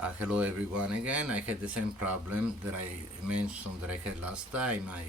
Hello everyone again. I had the same problem that I mentioned that I had last time. I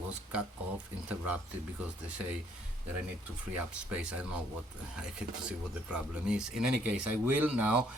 was cut off, interrupted because they say that I need to free up space. I don't know what I had to see what the problem is. In any case, I will now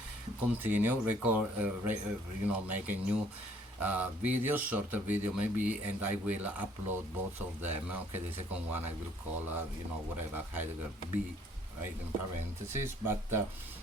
continue record, make a new video, shorter video maybe, and I will upload both of them. Okay, the second one I will call whatever Heidegger B, right, in parentheses, but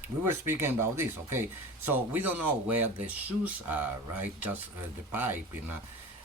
we were speaking about this. Okay, so we don't know where the shoes are, right? Just the pipe in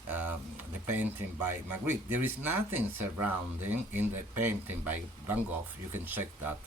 the painting by Magritte. There is nothing surrounding in the painting by Van Gogh. You can check that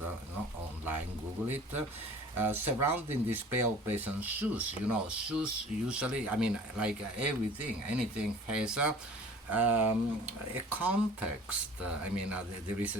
online, Google it. Surrounding this pale peasant shoes, shoes usually, I mean, like everything, anything has a context. I mean, there is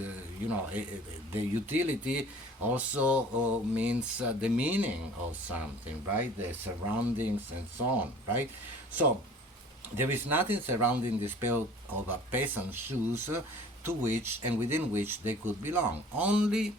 the utility also means the meaning of something, right? The surroundings and so on, right? So there is nothing surrounding this pair of peasant shoes to which and within which they could belong. Only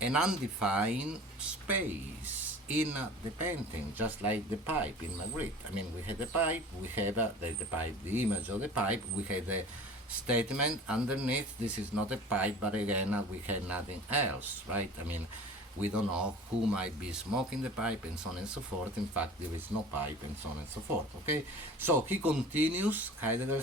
an undefined space in the painting, just like the pipe in Magritte. I mean, we had the pipe, we have the pipe, the image of the pipe, we had the statement underneath, this is not a pipe, but again, we had nothing else, right? I mean, we don't know who might be smoking the pipe and so on and so forth. In fact, there is no pipe and so on and so forth, okay? So he continues, Heidegger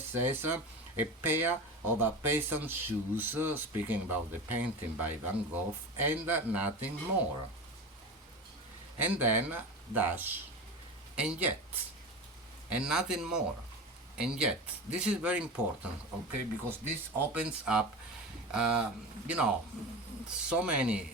says, a pair of peasant shoes, speaking about the painting by Van Gogh, and nothing more. And then dash, and yet, and nothing more. And yet, this is very important, okay, because this opens up, so many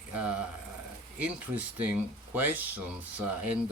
interesting questions, and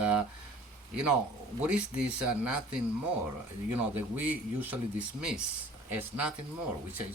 what is this nothing more, that we usually dismiss as nothing more. We say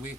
we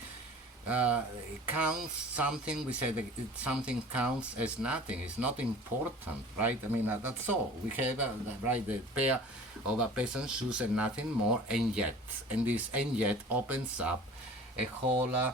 it counts something, we say that something counts as nothing, it's not important, right? I mean, that's all we have, right, the pair of peasant shoes and nothing more. And yet, and this and yet opens up a whole a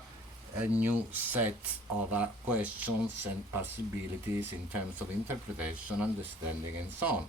new set of questions and possibilities in terms of interpretation, understanding, and so on.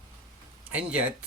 And yet,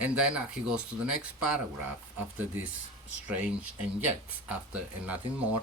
and then he goes to the next paragraph after this strange and yet, after and nothing more,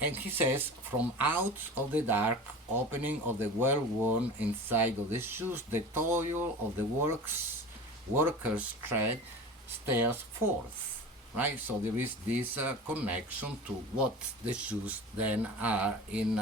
and he says, from out of the dark opening of the well worn inside of the shoes, the toil of the worker's tread stares forth. Right? So there is this connection to what the shoes then are in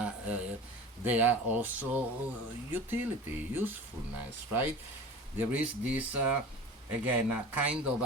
their also utility, usefulness, right? There is this again a kind of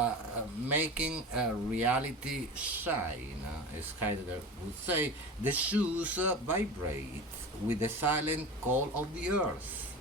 making reality shine, as Heidegger would say. The shoes vibrate with the silent call of the earth,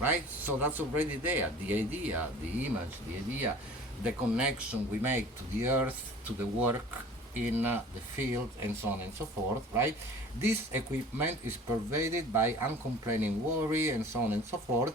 right? So that's already there. The idea, the image, the idea, the connection we make to the earth, to the work in the field, and so on and so forth, right? This equipment is pervaded by uncomplaining worry, and so on and so forth.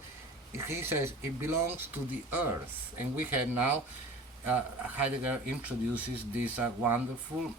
He says it belongs to the earth, and we have now Heidegger introduces this wonderful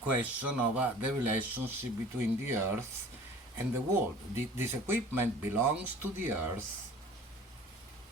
question of the relationship between the earth and the world. This equipment belongs to the earth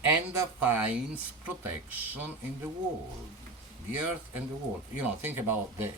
and finds protection in the world. The earth and the world. Think about the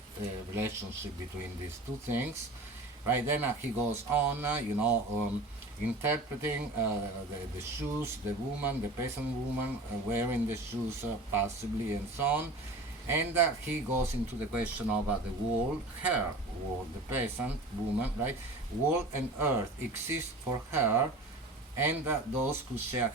relationship between these two things, right? Then he goes on, interpreting the shoes, the woman, the peasant woman wearing the shoes, possibly, and so on. And he goes into the question of the world, her world, the peasant woman, right? World and earth exist for her and those who share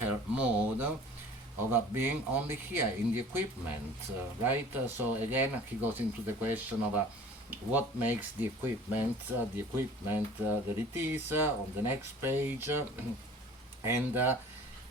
her mode of being only here in the equipment, right? So again, he goes into the question of what makes the equipment that it is on the next page. And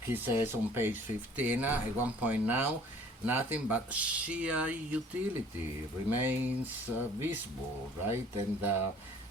he says on page 15, at one point now, nothing but sheer utility remains visible, right? And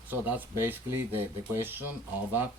so that's basically the question of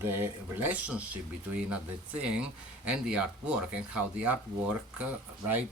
the relationship between the thing and the artwork, and how the artwork, right,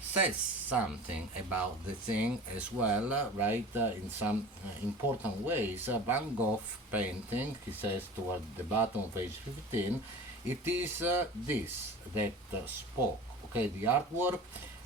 says something about the thing as well, right, in some important ways. Van Gogh painting, he says toward the bottom of page 15, it is this that spoke. Okay, the artwork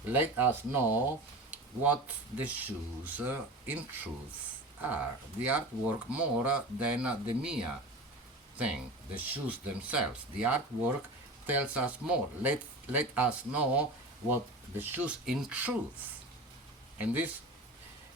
let us know what the shoes in truth are. The artwork more than the mere thing, the shoes themselves. The artwork tells us more. Let us know what the shoes in truth, and this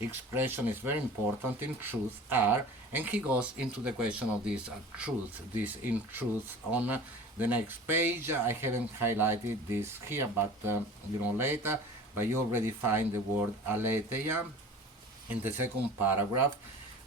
expression is very important, in truth are, and he goes into the question of this truth, this in truth on the next page. I haven't highlighted this here, but later, but you already find the word aletheia in the second paragraph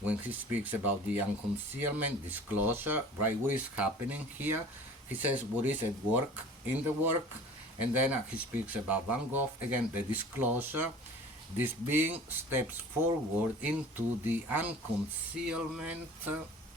when he speaks about the unconcealment, disclosure, right? What is happening here? He says what is at work in the work, and then he speaks about Van Gogh again, the disclosure. This being steps forward into the unconcealment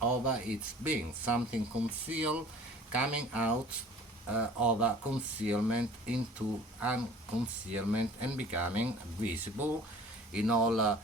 of its being, something concealed coming out of a concealment into unconcealment and becoming visible in all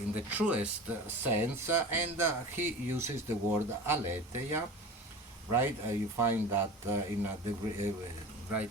in the truest sense, and he uses the word aletheia, right? You find that in the right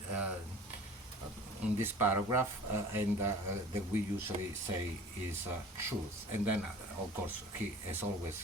in this paragraph, and that we usually say is truth. And then, of course, he, as always,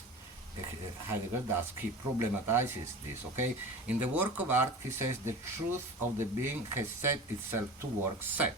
Heidegger does, he problematizes this. Okay, in the work of art, he says the truth of the being has set itself to work. Set,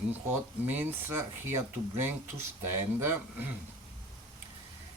in what means here to bring to stand.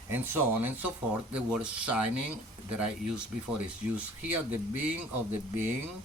And so on and so forth. The word shining that I used before is used here. The being of the being,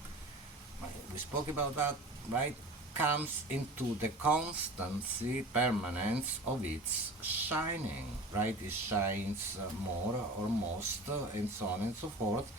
we spoke about that, right, comes into the constancy, permanence of its shining, right? It shines more or most, and so on and so forth.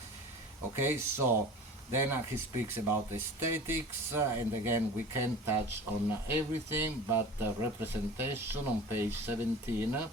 Okay, so then he speaks about aesthetics, and again, we can touch on everything, but representation on page 17.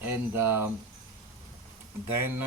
And then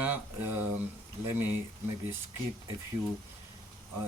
let me maybe skip a few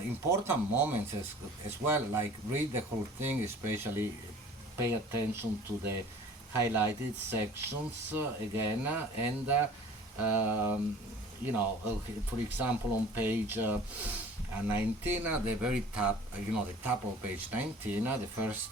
important moments as well, like read the whole thing, especially pay attention to the highlighted sections again, and for example, on page 19, the very top, the top of page 19, the first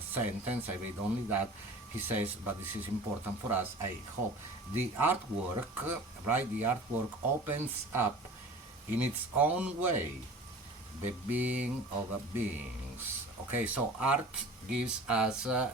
sentence, I read only that. He says, but this is important for us, I hope. The artwork, right, the artwork opens up in its own way the being of beings. Okay, so art gives us, a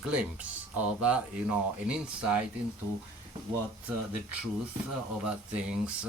glimpse of, an insight into what the truth of things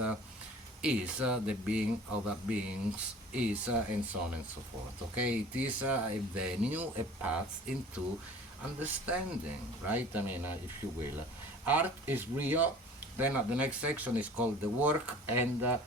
is, the being of beings is, and so on and so forth. Okay, it is a venue, a path into understanding, right? I mean, if you will. Art is real. Then the next section is called the work and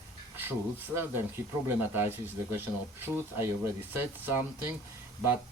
truth. Then he problematizes the question of truth. I already said something, but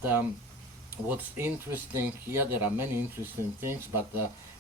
what's interesting here, there are many interesting things, but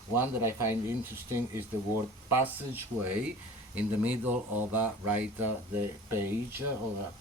one that I find interesting is the word passageway in the middle of the page,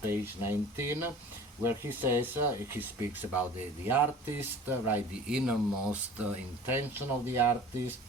page 19, where he says, he speaks about the artist, right, the innermost intention of the artist.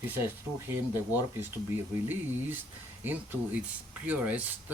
He says through him the work is to be released into its purest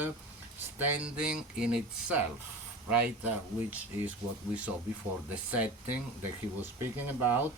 standing in itself, right, which is what we saw before, the setting that he was speaking about,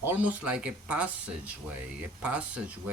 almost like a passageway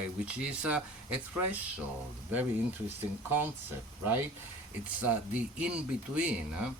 which is a threshold, very interesting concept, right? It's the in-between,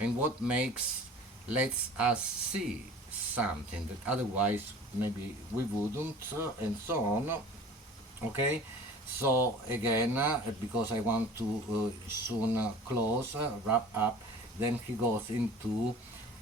and what lets us see something that otherwise maybe we wouldn't, and so on. Okay, so again, because I want to soon close, wrap up, then he goes into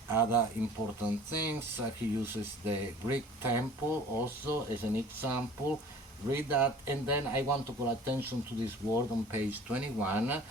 other important things. He uses the Greek temple also as an example. Read that, and then I want to call attention to this word on page 21.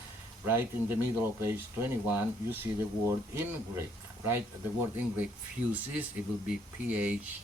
Right in the middle of page 21, you see the word in Greek, right? The word in Greek, phusis, it will be Phusis.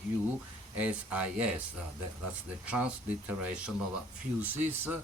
That's the transliteration of phusis,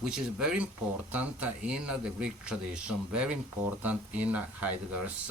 which is very important in the Greek tradition, very important in Heidegger's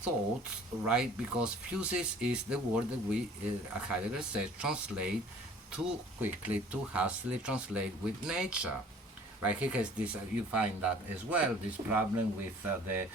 thought, right? Because phusis is the word that we, Heidegger says, translate too quickly, too hastily translate with nature. right? He has this, you find that as well, this problem with the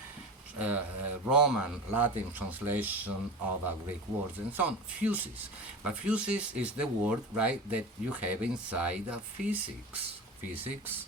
Roman Latin translation of Greek words and so on, fusis. But fusis is the word, right, that you have inside physics. Physics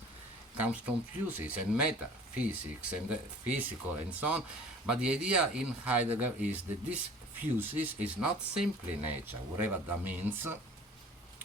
comes from fusis and metaphysics and physical and so on. But the idea in Heidegger is that this fusis is not simply nature, whatever that means.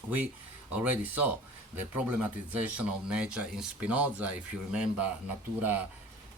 We already saw the problematization of nature in Spinoza, if you remember natura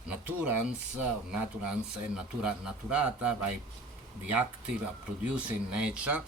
naturans, naturans and natura naturata, right? The active producing nature,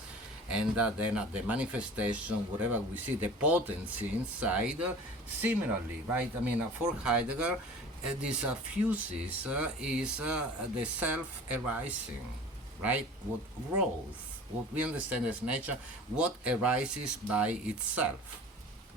and then the manifestation, whatever we see, the potency inside. Similarly, right? I mean, for Heidegger, this fusis is the self-arising, right? What growth, what we understand as nature, what arises by itself.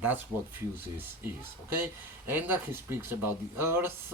That's what fusis is, okay? And he speaks about the earth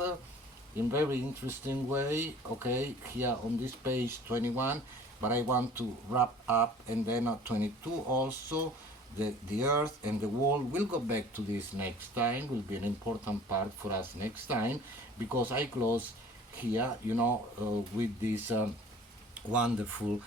in very interesting way, okay, here on this page 21, but I want to wrap up, and then 22 also, the earth and the world. We'll go back to this next time, will be an important part for us next time, because I close here, with this wonderful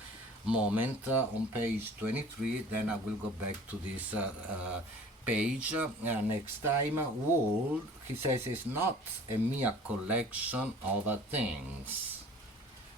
moment on page 23, then I will go back to this page next time. World, he says, is not a mere collection of things,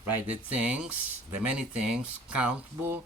right? The things, the many things, countable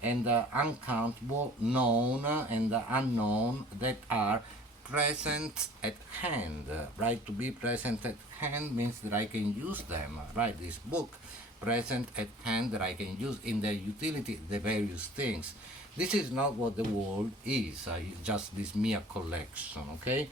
and uncountable, known and unknown, that are present at hand, right? To be present at hand means that I can use them, right? This book, present at hand, that I can use in their utility, the various things. This is not what the world is, just this mere collection, okay?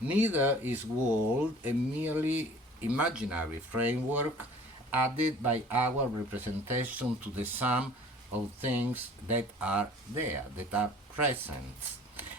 Neither is world a merely imaginary framework added by our representation to the sum of things that are there, that are present.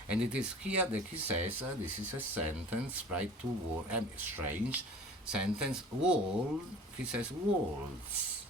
And it is here that he says, this is a sentence, right, two words, strange sentence, world, he says worlds.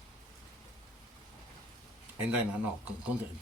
And then, no,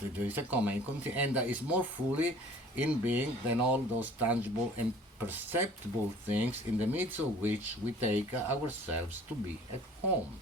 there is a comma, and is more fully in being than all those tangible and perceptible things in the midst of which we take ourselves to be at home.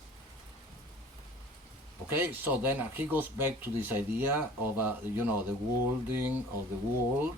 Okay, so then he goes back to this idea of, the worlding of the world.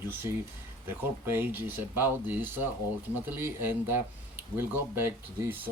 You see, the whole page is about this ultimately, and we'll go back to this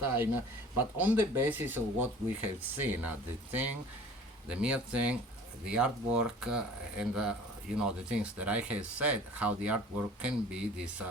time, but on the basis of what we have seen, the thing, the mere thing, the artwork, and the things that I have said, how the artwork can be this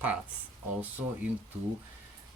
path also into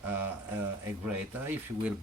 a greater, if you will,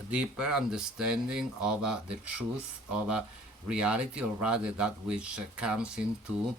a deeper understanding of the truth of reality, or rather that which comes into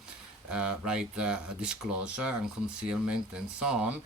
disclosure and concealment and so on,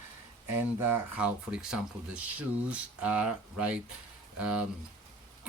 and how, for example, the shoes are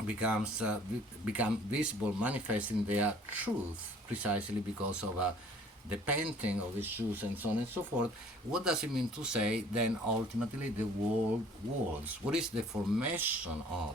become visible, manifesting their truth precisely because of the painting of the shoes and so on and so forth. What does it mean to say then ultimately the world worlds? What is the formation of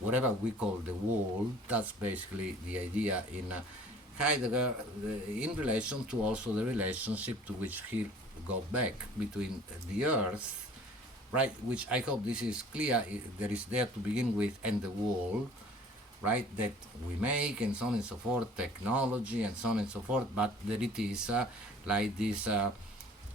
whatever we call the world? That's basically the idea in Heidegger in relation to also the relationship to which he go back between the earth, right, which I hope this is clear, there is there to begin with, and the world, right, that we make and so on and so forth, technology and so on and so forth, but that it is like this,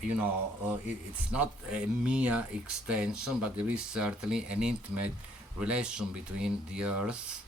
it's not a mere extension, but there is certainly an intimate relation between the earth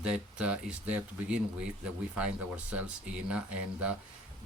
that is there to begin with, that we find ourselves in, and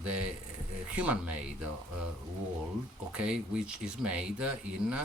the human-made world, okay, which is made in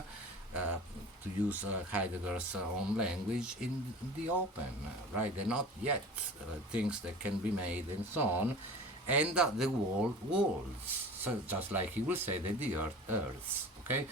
to use Heidegger's own language, in the open, right? They're not yet things that can be made and so on, and the world worlds, so just like he will say that the earth earths, okay?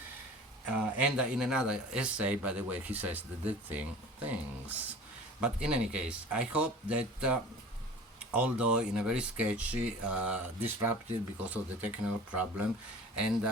And in another essay, by the way, he says that the thing things. But in any case, I hope that although in a very sketchy, disrupted because of the technical problem, and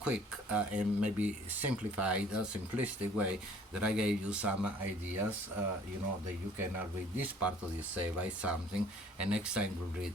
quick and maybe simplified, simplistic way, that I gave you some ideas, that you can read this part of the essay, write something, and next time we'll read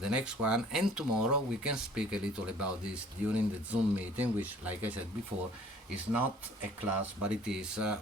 the next one, and tomorrow we can speak a little about this during the Zoom meeting, which, like I said before, is not a class, but it is a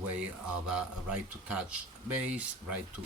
way of right to touch base, right to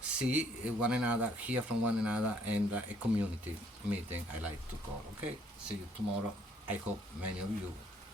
see one another, hear from one another, and a community meeting, I like to call. Okay, see you tomorrow. I hope many of you.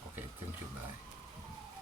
Okay, thank you. Bye.